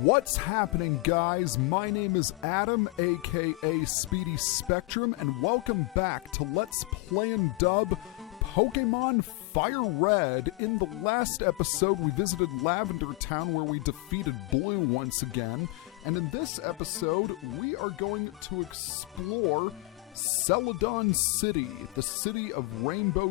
What's happening, guys? My name is Adam, aka Speedy Spectrum, and welcome back to Let's Play and Dub Pokemon Fire Red. In the last episode, we visited Lavender Town where we defeated Blue once again, and in this episode, we are going to explore Celadon City, the city of Rainbow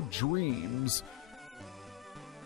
Dreams.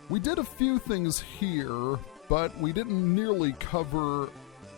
We did a few things here, but we didn't nearly cover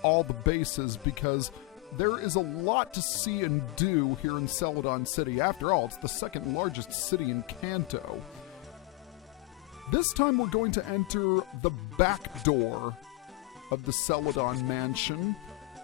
all the bases because there is a lot to see and do here in Celadon City. After all, it's the second largest city in Kanto. This time we're going to enter the back door of the Celadon Mansion,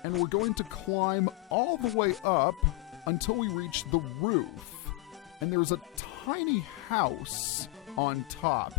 and we're going to climb all the way up until we reach the roof. And there's a tiny house on top.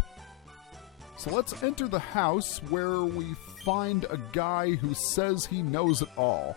So let's enter the house where we find a guy who says he knows it all.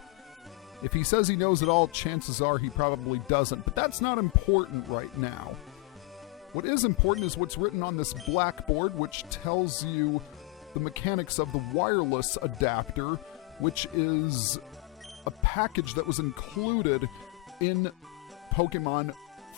If he says he knows it all, chances are he probably doesn't, but that's not important right now. What is important is what's written on this blackboard, which tells you the mechanics of the wireless adapter, which is a package that was included in Pokemon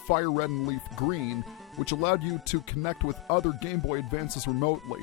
Fire Red and Leaf Green, which allowed you to connect with other Game Boy Advances remotely.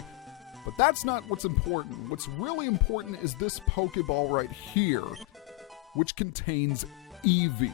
But that's not what's important. What's really important is this Pokeball right here, which contains Evie.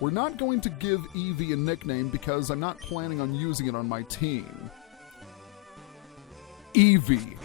We're not going to give Evie a nickname because I'm not planning on using it on my team. Evie.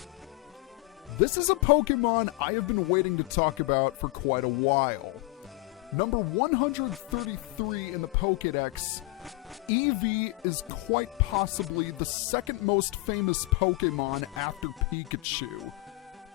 This is a Pokemon I have been waiting to talk about for quite a while. Number 133 in the Pokédex, Evie is quite possibly the second most famous Pokemon after Pikachu.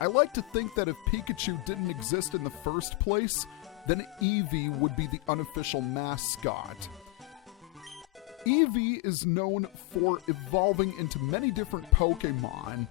I like to think that if Pikachu didn't exist in the first place, then Evie would be the unofficial mascot. Evie is known for evolving into many different Pokemon,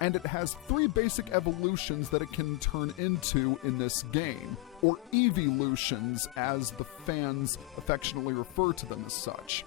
and it has 3 basic evolutions that it can turn into in this game, or Evolutions, as the fans affectionately refer to them as such.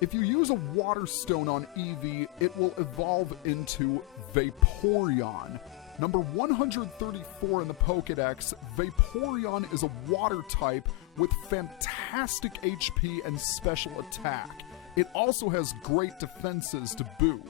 If you use a Water Stone on Evie, it will evolve into Vaporeon. Number 134 in the Pokédex, Vaporeon is a water type with fantastic HP and special attack. It also has great defenses to boot.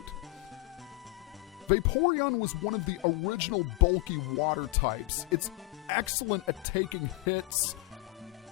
Vaporeon was one of the original bulky water types. It's excellent at taking hits,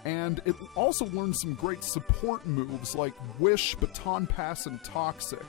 and it also learns some great support moves like Wish, Baton Pass, and Toxic.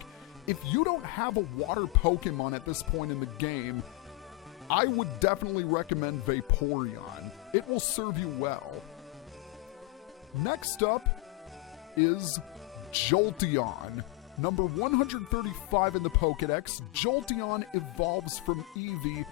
If you don't have a water Pokemon at this point in the game, I would definitely recommend Vaporeon. It will serve you well. Next up is Jolteon. Number 135 in the Pokédex, Jolteon evolves from Evie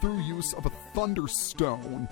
through use of a Thunderstone.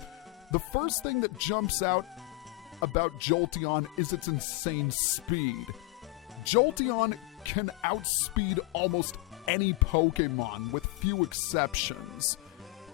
The first thing that jumps out about Jolteon is its insane speed. Jolteon can outspeed almost any Pokemon, with few exceptions.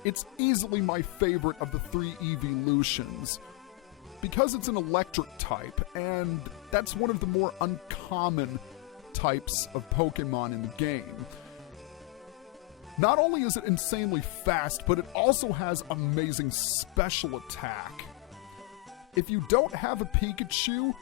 It's easily my favorite of the 3 Evolutions, because it's an electric type, and that's one of the more uncommon types of Pokemon in the game. Not only is it insanely fast, but it also has amazing special attack. If you don't have a Pikachu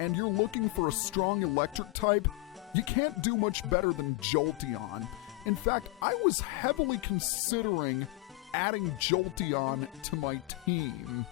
and you're looking for a strong electric type, you can't do much better than Jolteon. In fact, I was heavily considering adding Jolteon to my team.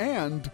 And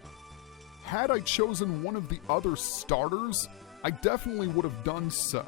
had I chosen one of the other starters, I definitely would have done so.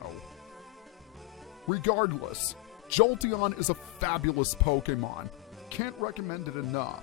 Regardless, Jolteon is a fabulous Pokemon. Can't recommend it enough.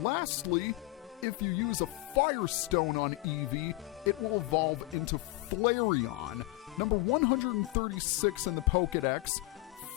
Lastly, if you use a Fire Stone on Evie, it will evolve into Flareon. Number 136 in the Pokédex,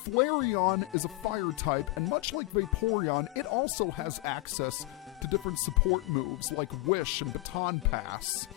Flareon is a fire type, and much like Vaporeon, it also has access to different support moves like Wish and Baton Pass.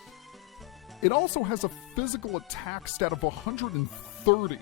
It also has a physical attack stat of 130.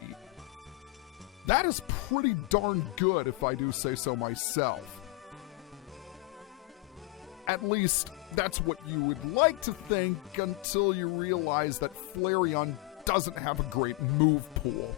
That is pretty darn good, if I do say so myself. At least, that's what you would like to think until you realize that Flareon doesn't have a great move pool.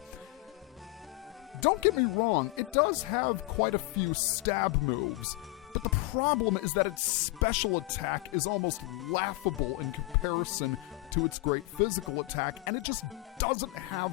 Don't get me wrong, it does have quite a few stab moves, but the problem is that its special attack is almost laughable in comparison to its great physical attack, and it just doesn't have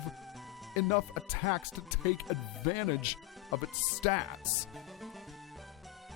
enough attacks to take advantage of its stats.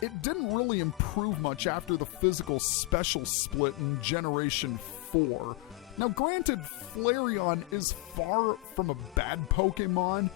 It didn't really improve much after the physical special split in Generation 4. Now granted, Flareon is far from a bad Pokemon,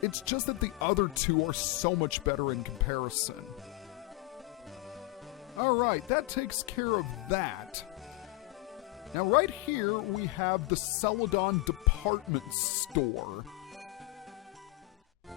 it's just that the other two are so much better in comparison. Alright, that takes care of that. Now right here we have the Celadon Department Store.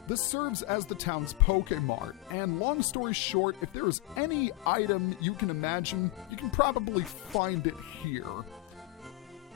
This serves as the town's Pokemart, and long story short, if there is any item you can imagine, you can probably find it here.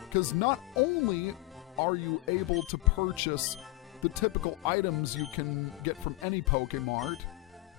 Because not only are you able to purchase the typical items you can get from any Pokemart,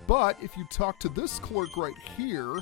but if you talk to this clerk right here,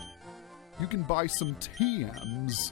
you can buy some TMs.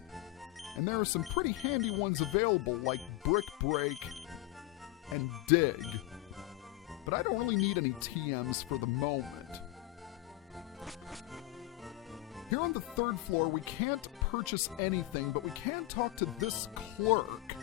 And there are some pretty handy ones available, like Brick Break and Dig. But I don't really need any TMs for the moment. Here on the third floor, we can't purchase anything, but we can talk to this clerk.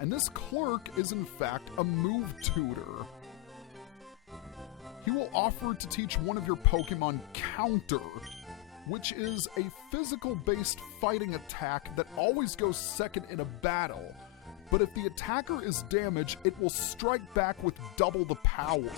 And this clerk is in fact a move tutor. He will offer to teach one of your Pokemon Counter, which is a physical-based fighting attack that always goes second in a battle. But if the attacker is damaged, it will strike back with double the power.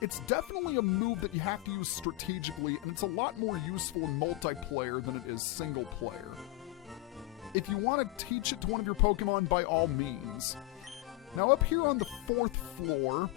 It's definitely a move that you have to use strategically, and it's a lot more useful in multiplayer than it is single player. If you want to teach it to one of your Pokemon, by all means. Now up here on the fourth floor,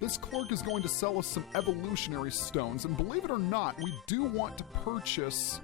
this clerk is going to sell us some evolutionary stones, and believe it or not, we do want to purchase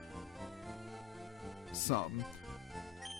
some.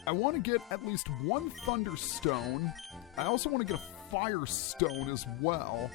I want to get at least one Thunder Stone. I also want to get a Fire Stone as well.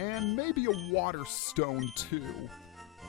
And maybe a Water Stone too.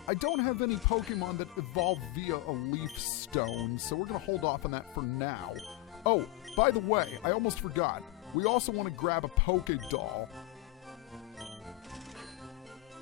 I don't have any Pokemon that evolve via a Leaf Stone, so we're going to hold off on that for now. Oh, by the way, I almost forgot. We also want to grab a Pokédoll.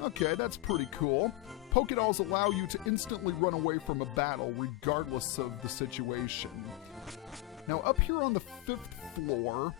Okay, that's pretty cool. Pokédolls allow you to instantly run away from a battle, regardless of the situation. Now, up here on the fifth floor,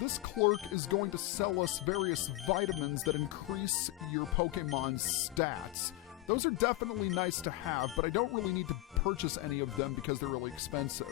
this clerk is going to sell us various vitamins that increase your Pokemon's stats. Those are definitely nice to have, but I don't really need to purchase any of them because they're really expensive.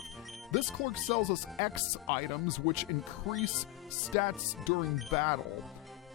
This clerk sells us X items, which increase stats during battle.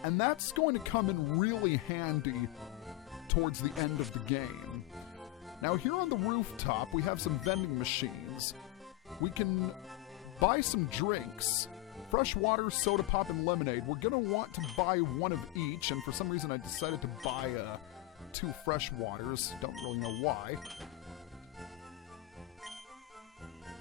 And that's going to come in really handy towards the end of the game. Now here on the rooftop, we have some vending machines. We can buy some drinks. Fresh water, soda pop, and lemonade. We're going to want to buy one of each, and for some reason I decided to buy 2 fresh waters. Don't really know why.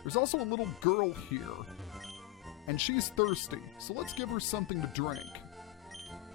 There's also a little girl here, and she's thirsty, so let's give her something to drink.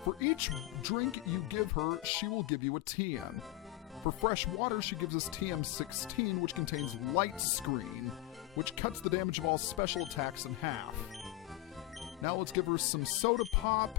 For each drink you give her, she will give you a TM. For fresh water, she gives us TM16, which contains Light Screen, which cuts the damage of all special attacks in half. Now let's give her some soda pop,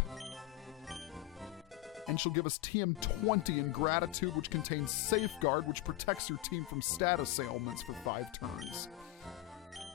and she'll give us TM20 in Gratitude, which contains Safeguard, which protects your team from status ailments for 5 turns.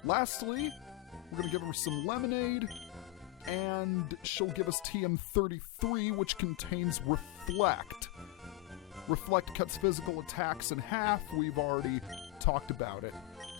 Lastly, we're going to give her some lemonade, and she'll give us TM33, which contains Reflect. Reflect cuts physical attacks in half. We've already talked about it.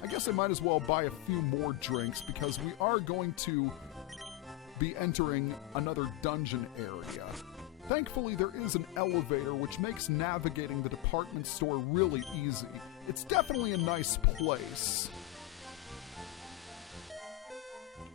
I guess I might as well buy a few more drinks because we are going to be entering another dungeon area. Thankfully, there is an elevator, which makes navigating the department store really easy. It's definitely a nice place.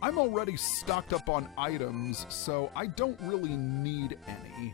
I'm already stocked up on items, so I don't really need any.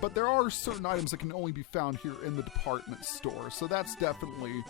But there are certain items that can only be found here in the department store, so that's definitely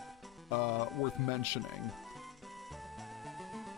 worth mentioning.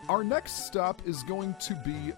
Our next stop is going to be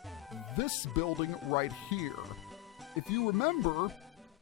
this building right here. If you remember,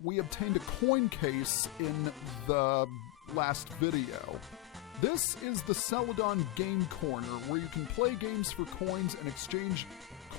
we obtained a coin case in the last video. This is the Celadon Game Corner, where you can play games for coins and exchange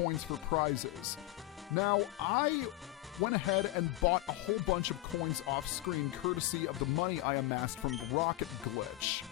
coins for prizes. Now, I went ahead and bought a whole bunch of coins off screen courtesy of the money I amassed from the rocket glitch.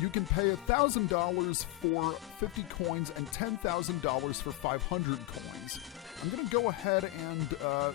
You can pay $1,000 for 50 coins and $10,000 for 500 coins. I'm going to go ahead and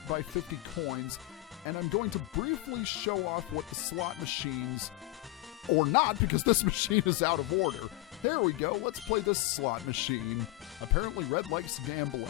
buy 50 coins, and I'm going to briefly show off what the slot machines, or not, because this machine is out of order. There we go, let's play this slot machine. Apparently Red likes gambling.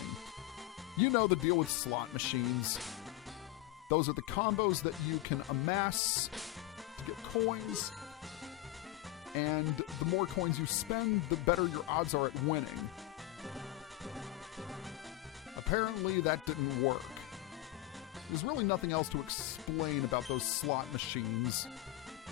You know the deal with slot machines. Those are the combos that you can amass to get coins, and the more coins you spend, the better your odds are at winning. Apparently that didn't work. There's really nothing else to explain about those slot machines.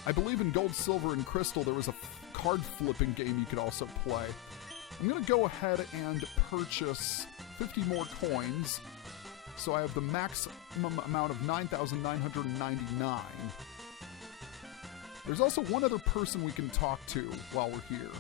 I believe in Gold, Silver, and Crystal there was a card flipping game you could also play. I'm going to go ahead and purchase 50 more coins, so I have the maximum amount of 9,999. There's also one other person we can talk to while we're here.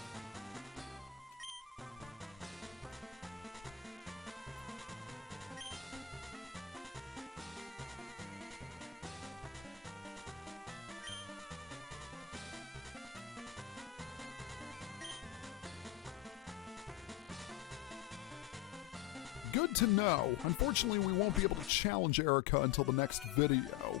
Good to know. Unfortunately, we won't be able to challenge Erica until the next video.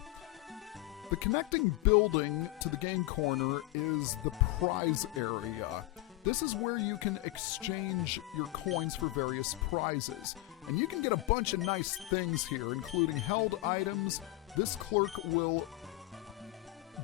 The connecting building to the game corner is the prize area. This is where you can exchange your coins for various prizes. And you can get a bunch of nice things here, including held items. This clerk will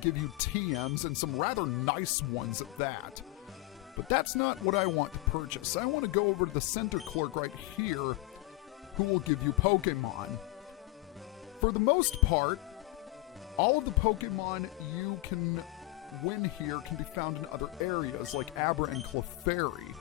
give you TMs, and some rather nice ones at that. But that's not what I want to purchase. I want to go over to the center clerk right here, who will give you Pokemon. For the most part, all of the Pokemon you can win here can be found in other areas, like Abra and Clefairy.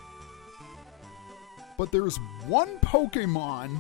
But there's one Pokemon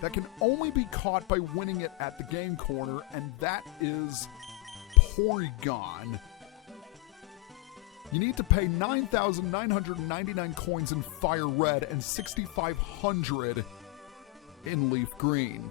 that can only be caught by winning it at the game corner, and that is Porygon. You need to pay 9,999 coins in Fire Red and 6,500 in Leaf Green.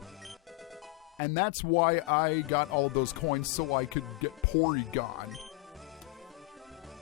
And that's why I got all of those coins, so I could get Porygon.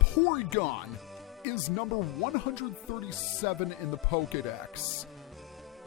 Porygon is number 137 in the Pokédex.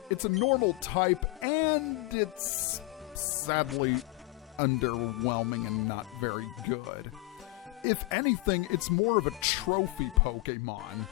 It's a normal type, and it's sadly underwhelming and not very good. If anything, it's more of a trophy Pokemon.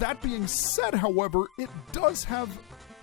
That being said, however, it does have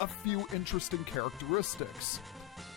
a few interesting characteristics.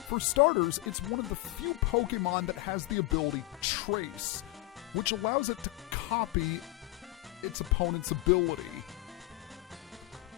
For starters, it's one of the few Pokemon that has the ability Trace, which allows it to copy its opponent's ability.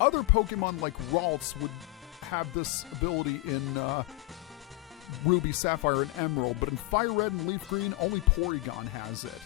Other Pokemon like Ralts would have this ability in Ruby, Sapphire, and Emerald, but in Fire Red and Leaf Green, only Porygon has it.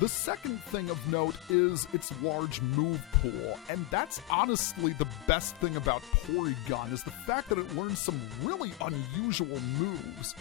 The second thing of note is its large move pool, and that's honestly the best thing about Porygon, is the fact that it learns some really unusual moves,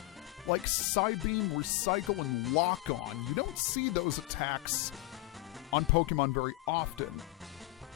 like Psybeam, Recycle, and Lock-On. You don't see those attacks on Pokemon very often.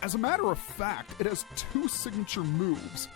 As a matter of fact, it has two signature moves.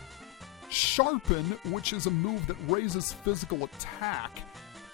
Sharpen, which is a move that raises physical attack,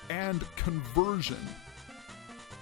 and Conversion.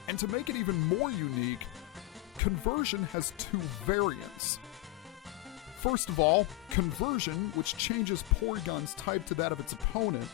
And to make it even more unique, Conversion has two variants. First of all, Conversion, which changes Porygon's type to that of its opponent,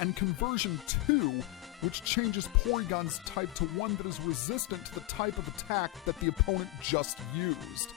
and Conversion 2, which changes Porygon's type to one that is resistant to the type of attack that the opponent just used.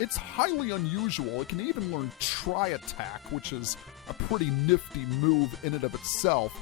It's highly unusual. It can even learn Tri-Attack, which is a pretty nifty move in and of itself.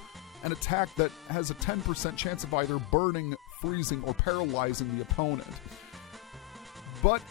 An attack that has a 10% chance of either burning, freezing, or paralyzing the opponent. But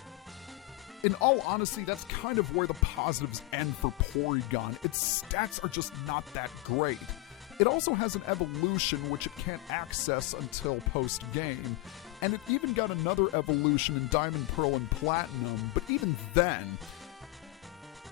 in all honesty, that's kind of where the positives end for Porygon. Its stats are just not that great. It also has an evolution which it can't access until post-game, and it even got another evolution in Diamond, Pearl, and Platinum, but even then,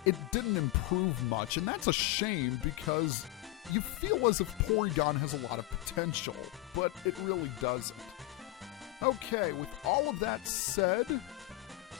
it didn't improve much, and that's a shame because you feel as if Porygon has a lot of potential, but it really doesn't. Okay, with all of that said,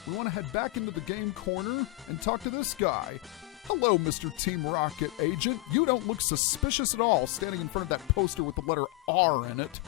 we want to head back into the game corner and talk to this guy. Hello, Mr. Team Rocket agent. You don't look suspicious at all, standing in front of that poster with the letter R in it.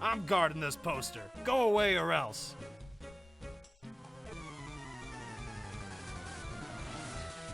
I'm guarding this poster. Go away or else.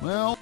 Well,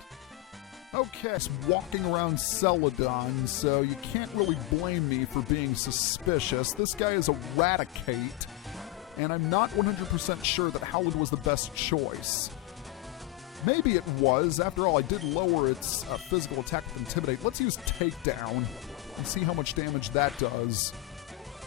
okay, it's walking around Celadon, so you can't really blame me for being suspicious. This guy is a Rattata, and I'm not 100% sure that Howland was the best choice. Maybe it was. After all, I did lower its physical attack with Intimidate. Let's use Takedown and see how much damage that does.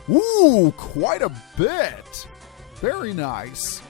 Ooh, quite a bit. Very nice.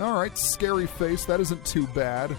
All right, Scary Face. That isn't too bad.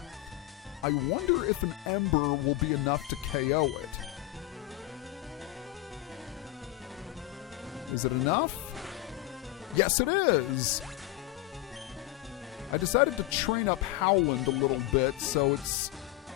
I wonder if an Ember will be enough to KO it. Is it enough? Yes, it is. I decided to train up Howland a little bit, so it's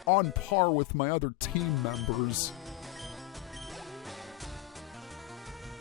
on par with my other team members.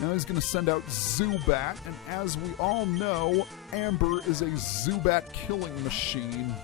Now he's going to send out Zubat, and as we all know, Amber is a Zubat killing machine.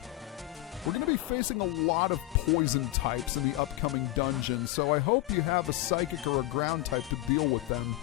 We're going to be facing a lot of poison types in the upcoming dungeon, so I hope you have a psychic or a ground type to deal with them.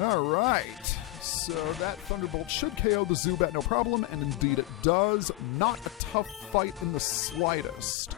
Alright, so that Thunderbolt should KO the Zubat no problem, and indeed it does. Not a tough fight in the slightest.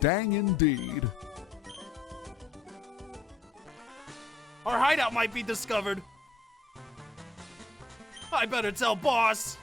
Dang indeed. Our hideout might be discovered. I better tell boss.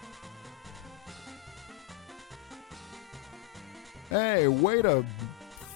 Hey, way to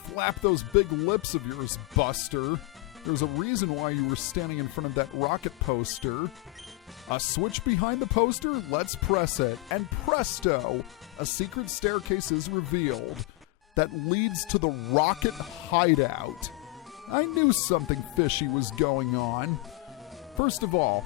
flap those big lips of yours, Buster. There's a reason why you were standing in front of that rocket poster. A switch behind the poster? Let's press it. And presto, a secret staircase is revealed that leads to the rocket hideout. I knew something fishy was going on. First of all,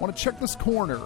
want to check this corner.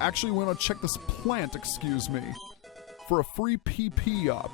Actually, we want to check this plant, excuse me, for a free PP up.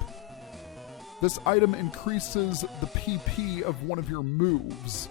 This item increases the PP of one of your moves.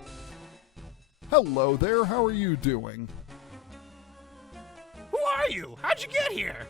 Hello there, how are you doing? Who are you? How'd you get here?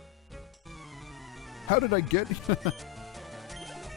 How did I get here?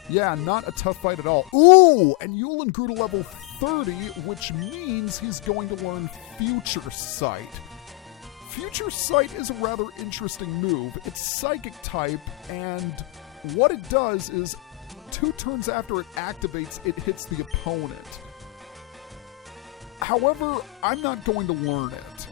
Yeah, not a tough fight at all. Ooh, and Yulin grew to level 30, which means he's going to learn Future Sight. Future Sight is a rather interesting move. It's Psychic type, and what it does is 2 turns after it activates, it hits the opponent. However, I'm not going to learn it.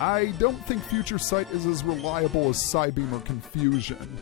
I don't think Future Sight is as reliable as Psybeam or Confusion.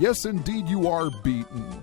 Yes, indeed, you are beaten.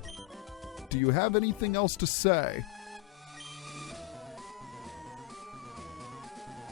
Do you have anything else to say?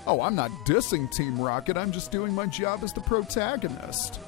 Oh, I'm not dissing Team Rocket. I'm just doing my job as the protagonist.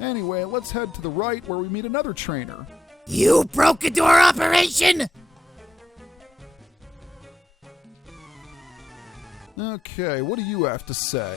Anyway, let's head to the right where we meet another trainer. You broke into our operation? Okay, what do you have to say?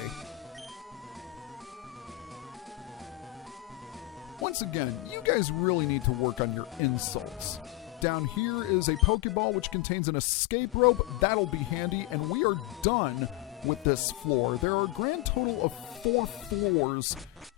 Once again, you guys really need to work on your insults. Down here is a Pokeball which contains an escape rope. That'll be handy, and we are done with this floor. There are a grand total of 4 floors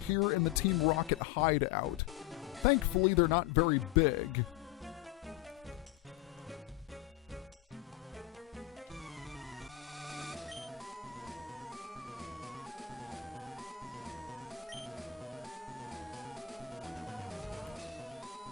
here in the Team Rocket hideout. Thankfully, they're not very big.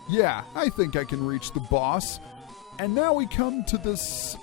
Yeah, I think I can reach the boss. And now we come to this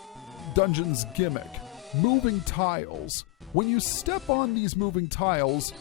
dungeon's gimmick. Moving tiles. When you step on these moving tiles,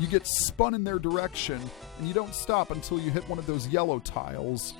you get spun in their direction, and you don't stop until you hit one of those yellow tiles.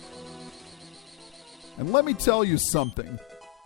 And let me tell you something.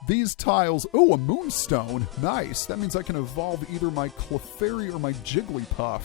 These tiles... Oh, a Moonstone. Nice. That means I can evolve either my Clefairy or my Jigglypuff.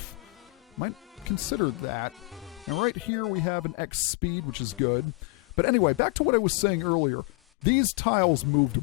Might consider that. And right here we have an X speed, which is good. But anyway, back to what I was saying earlier. These tiles moved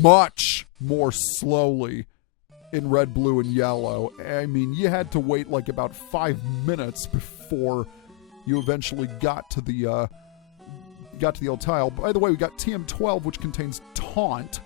much more slowly in red, blue, and yellow. I mean, you had to wait like about 5 minutes before you eventually got to the got to the old tile. By the way, we got TM12, which contains Taunt.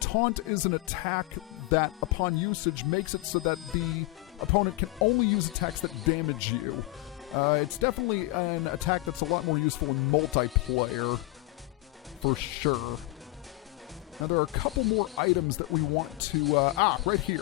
Taunt is an attack that, upon usage, makes it so that the opponent can only use attacks that damage you. It's definitely an attack that's a lot more useful in multiplayer, for sure. Now, there are a couple more items that we want to... right here.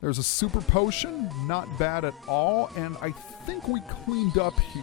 There's a super potion, not bad at all, and I think we cleaned up here.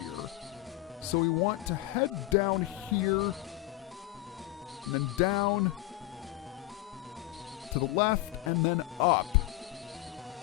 So we want to head down here, and then down, to the left, and then up.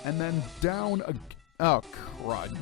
And then down again. Oh, crud.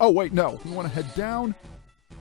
Oh, wait, no. We want to head down,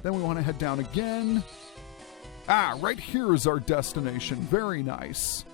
then we want to head down again. Right here is our destination. Very nice.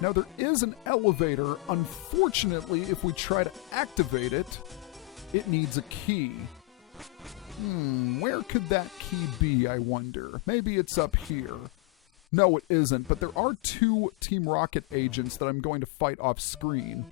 Now, there is an elevator. Unfortunately, if we try to activate it, it needs a key. Where could that key be, I wonder? Maybe it's up here. No, it isn't, but there are 2 Team Rocket agents that I'm going to fight off screen.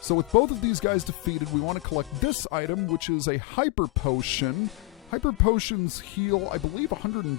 So with both of these guys defeated, we want to collect this item, which is a Hyper Potion. Hyper Potions heal, I believe, 200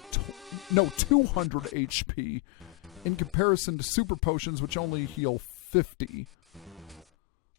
HP. In comparison to Super Potions, which only heal 50.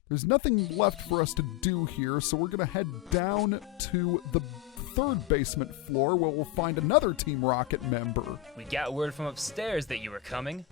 There's nothing left for us to do here, so we're going to head down to the 3rd basement floor, where we'll find another Team Rocket member. We got word from upstairs that you were coming.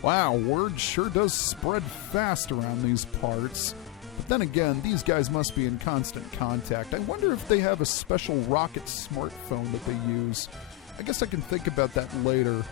Wow, word sure does spread fast around these parts. But then again, these guys must be in constant contact. I wonder if they have a special rocket smartphone that they use. I guess I can think about that later.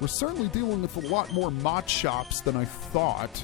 We're certainly dealing with a lot more Machops than I thought.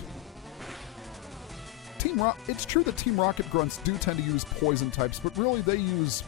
It's true that Team Rocket Grunts do tend to use poison types, but really they use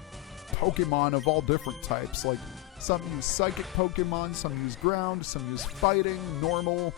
Pokemon of all different types. Like, some use Psychic Pokemon, some use Ground, some use Fighting, Normal.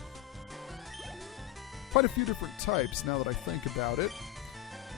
Quite a few different types now that I think about it.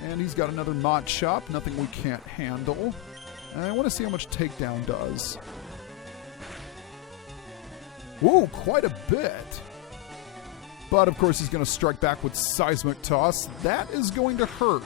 And he's got another Machop, nothing we can't handle. And I want to see how much Takedown does. Ooh, quite a bit. But, of course, he's going to strike back with Seismic Toss. That is going to hurt.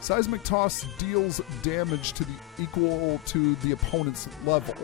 Seismic Toss deals damage to the equal to the opponent's level.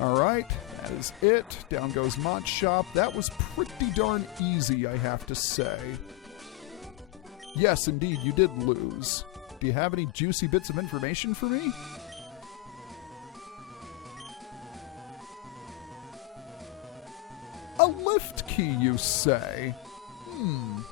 Alright, that is it. Down goes Machop. That was pretty darn easy, I have to say. Yes, indeed, you did lose. Do you have any juicy bits of information for me? A lift key, you say?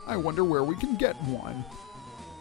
I wonder where we can get one.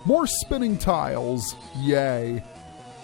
More spinning tiles. Yay.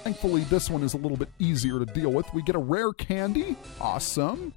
Thankfully, this one is a little bit easier to deal with. We get a rare candy. Awesome.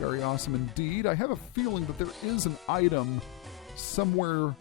Very awesome indeed. I have a feeling that there is an item somewhere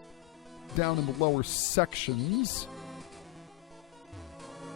down in the lower sections.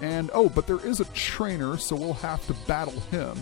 And, but there is a trainer, so we'll have to battle him.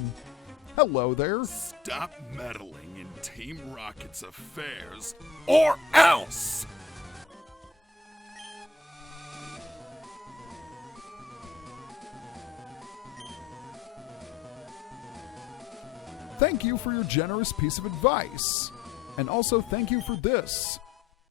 Hello there. Stop meddling in Team Rocket's affairs, or else! Thank you for your generous piece of advice. And also thank you for this.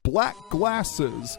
Black Glasses.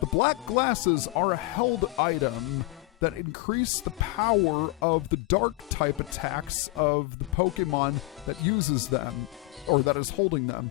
The Black Glasses are a held item that increase the power of the dark type attacks of the Pokemon that uses them, or that is holding them.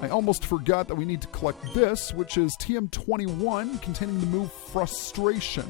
I almost forgot that we need to collect this, which is TM21, containing the move Frustration.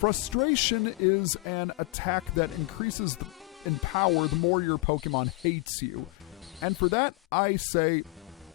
Frustration is an attack that increases in power the more your Pokemon hates you. And for that, I say,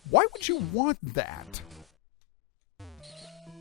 why would you want that?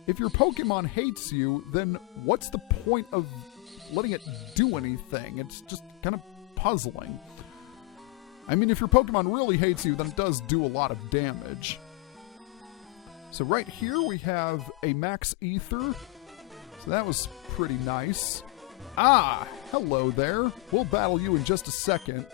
If your Pokemon hates you, then what's the point of letting it do anything? It's just kind of puzzling. I mean, if your Pokemon really hates you, then it does do a lot of damage. So right here we have a Max Ether. So that was pretty nice. Hello there. We'll battle you in just a second.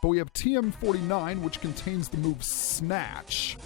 But we have TM49, which contains the move Snatch.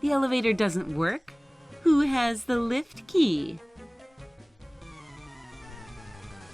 The elevator doesn't work? Who has the lift key?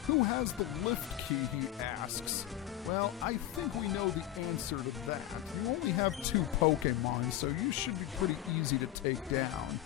Who has the lift key, he asks. Well, I think we know the answer to that. You only have 2 Pokemon, so you should be pretty easy to take down.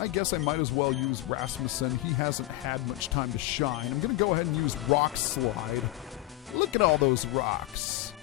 I guess I might as well use Rasmussen. He hasn't had much time to shine. I'm going to go ahead and use Rock Slide. Look at all those rocks.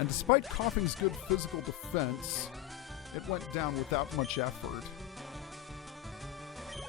And despite Coughing's good physical defense, it went down without much effort.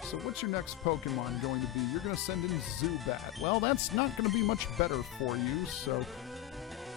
So what's your next Pokemon going to be? You're going to send in Zubat. Well, that's not going to be much better for you, so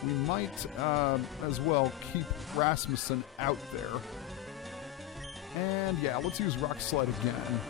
we might as well keep Rasmussen out there. And yeah, let's use Rock Slide again.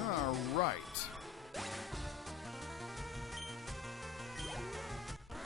Alright.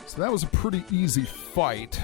So that was a pretty easy fight.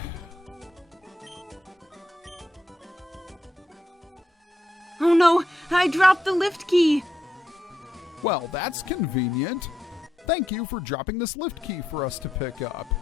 Oh no, I dropped the lift key. Well, that's convenient. Thank you for dropping this lift key for us to pick up.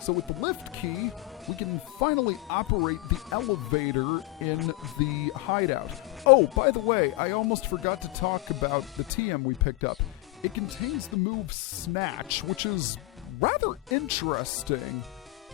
So with the lift key, we can finally operate the elevator in the hideout. Oh, by the way, I almost forgot to talk about the TM we picked up. It contains the move Snatch, which is rather interesting,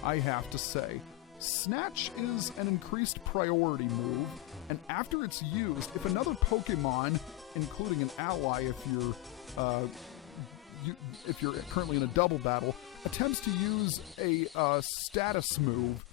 I have to say. Snatch is an increased priority move, and after it's used, if another Pokemon, including an ally if you're currently in a double battle, attempts to use a status move,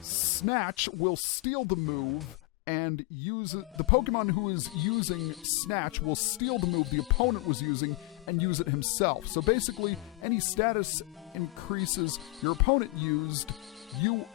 Snatch will steal the move and use it. The Pokemon who is using Snatch will steal the move the opponent was using and use it himself. So basically, any status increases your opponent used,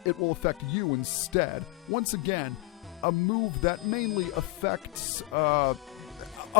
it will affect you instead. Once again, a move that mainly affects a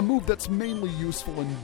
move that's mainly useful in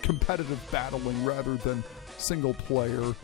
competitive battling rather than single player.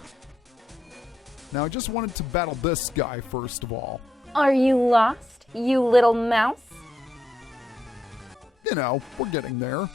Now, I just wanted to battle this guy first of all. Are you lost, you little mouse? You know, we're getting there.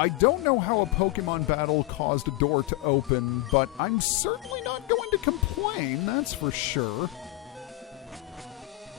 I don't know how a Pokemon battle caused a door to open, but I'm certainly not going to complain, that's for sure.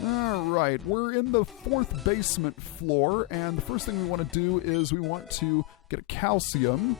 Alright, we're in the 4th basement floor, and the first thing we want to do is we want to get a calcium.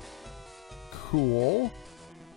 Cool.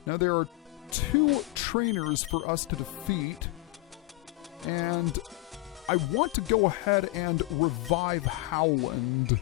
Now there are 2 trainers for us to defeat, and I want to go ahead and revive Howland.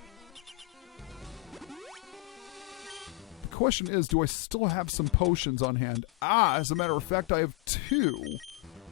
The question is, do I still have some potions on hand? As a matter of fact, I have 2.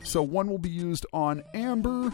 So one will be used on Amber,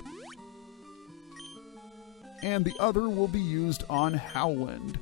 and the other will be used on Howland.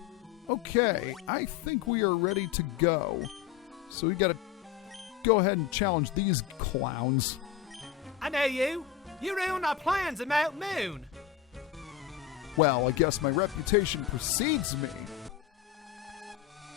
Okay, I think we are ready to go. So we gotta go ahead and challenge these clowns. I know you. You ruined our plans at Mount Moon. Well, I guess my reputation precedes me.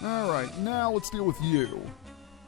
Alright, now let's deal with you.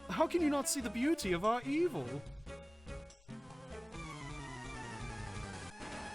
How can you not see the beauty of our evil?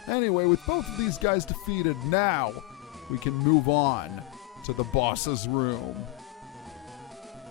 Anyway, with both of these guys defeated, now we can move on to the boss's room.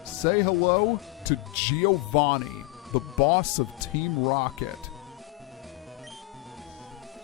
Say hello to Giovanni, the boss of Team Rocket.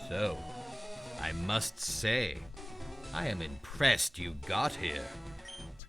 So, I must say, I am impressed you got here.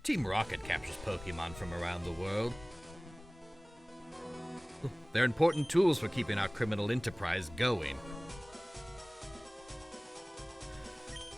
Team Rocket captures Pokemon from around the world. They're important tools for keeping our criminal enterprise going.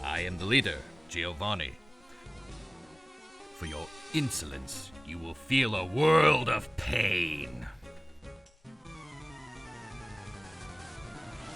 I am the leader, Giovanni. For your insolence, you will feel a world of pain.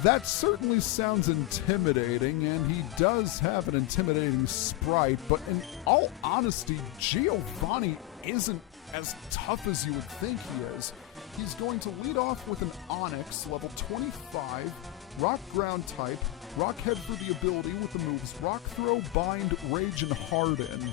That certainly sounds intimidating, and he does have an intimidating sprite, but in all honesty, Giovanni isn't as tough as you would think he is. He's going to lead off with an Onix, level 25, Rock Ground type, Rock Head for the ability with the moves Rock Throw, Bind, Rage, and Harden.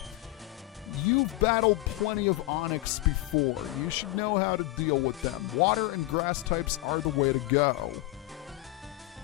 You've battled plenty of Onix before. You should know how to deal with them. Water and grass types are the way to go.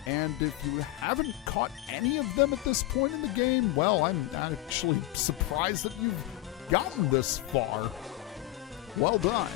And if you haven't caught any of them at this point in the game, well, I'm actually surprised that you've gotten this far. Well done.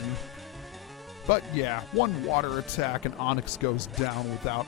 But yeah, one water attack and Onix goes down without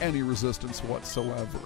any resistance whatsoever.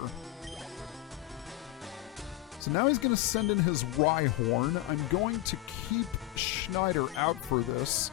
So now he's going to send in his Rhyhorn. I'm going to keep Schneider out for this.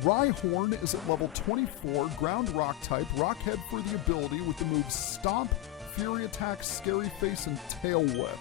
Rhyhorn is at level 24, ground rock type, rock head for the ability with the moves Stomp, Fury Attack, Scary Face, and Tail Whip.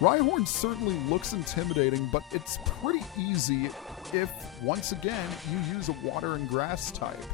Rhyhorn certainly looks intimidating, but it's pretty easy if, once again, you use a water and grass type.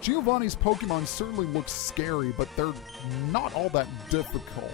Giovanni's Pokemon certainly look scary, but they're not all that difficult.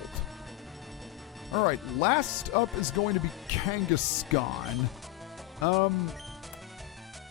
Alright, last up is going to be Kangaskhan.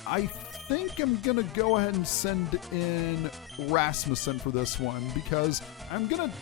I think I'm going to go ahead and send in Rasmussen for this one, because I'm going to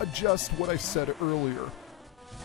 adjust what I said earlier.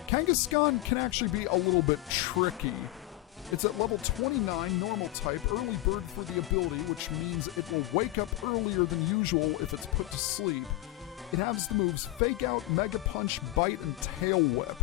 Kangaskhan can actually be a little bit tricky. It's at level 29, normal type, early bird for the ability, which means it will wake up earlier than usual if it's put to sleep. It has the moves Fake Out, Mega Punch, Bite, and Tail Whip.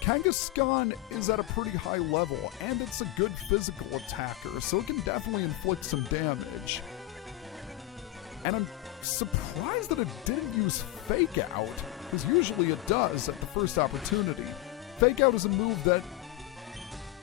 Kangaskhan is at a pretty high level, and it's a good physical attacker, so it can definitely inflict some damage. And I'm surprised that it didn't use Fake Out, because usually it does at the first opportunity. Fake Out is a move that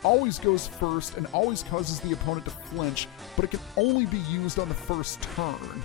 always goes first and always causes the opponent to flinch, but it can only be used on the first turn.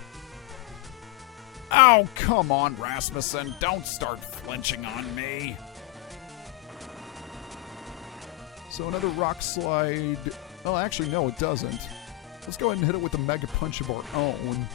Oh, come on, Rasmussen. Don't start flinching on me. So another Rock Slide. Well, actually, no, it doesn't. Let's go ahead and hit it with a Mega Punch of our own.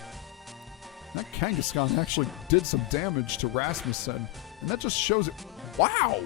That Kangaskhan actually did some damage to Rasmussen, and that just shows it. Wow!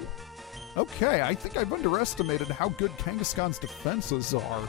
Okay, I think I've underestimated how good Kangaskhan's defenses are.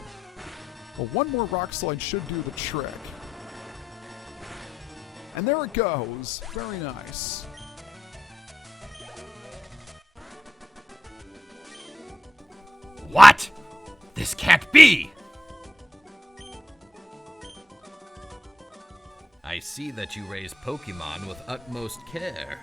Well, one more Rock Slide should do the trick. And there it goes. Very nice. What? This can't be! I see that you raise Pokemon with utmost care.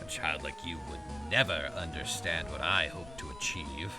A child like you would never understand what I hope to achieve.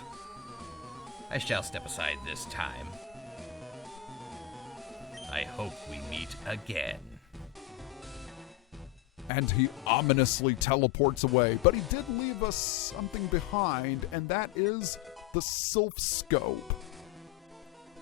I shall step aside this time. I hope we meet again. And he ominously teleports away, but he did leave us something behind, and that is the Silph Scope.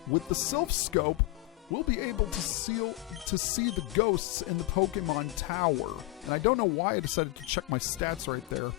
With the Silph Scope, we'll be able to see the ghosts in the Pokemon Tower. And I don't know why I decided to check my stats right there.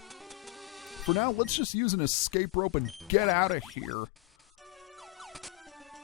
For now, let's just use an escape rope and get out of here.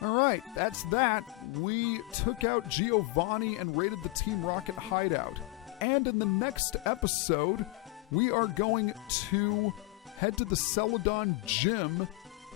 Alright, that's that. We took out Giovanni and raided the Team Rocket hideout. And in the next episode, we are going to head to the Celadon Gym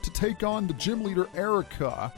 to take on the gym leader, Erica.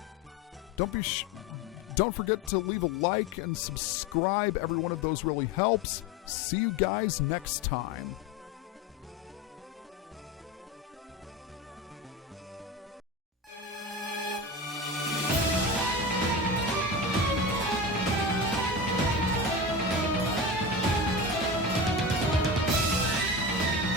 Don't forget to leave a like and subscribe. Every one of those really helps. See you guys next time.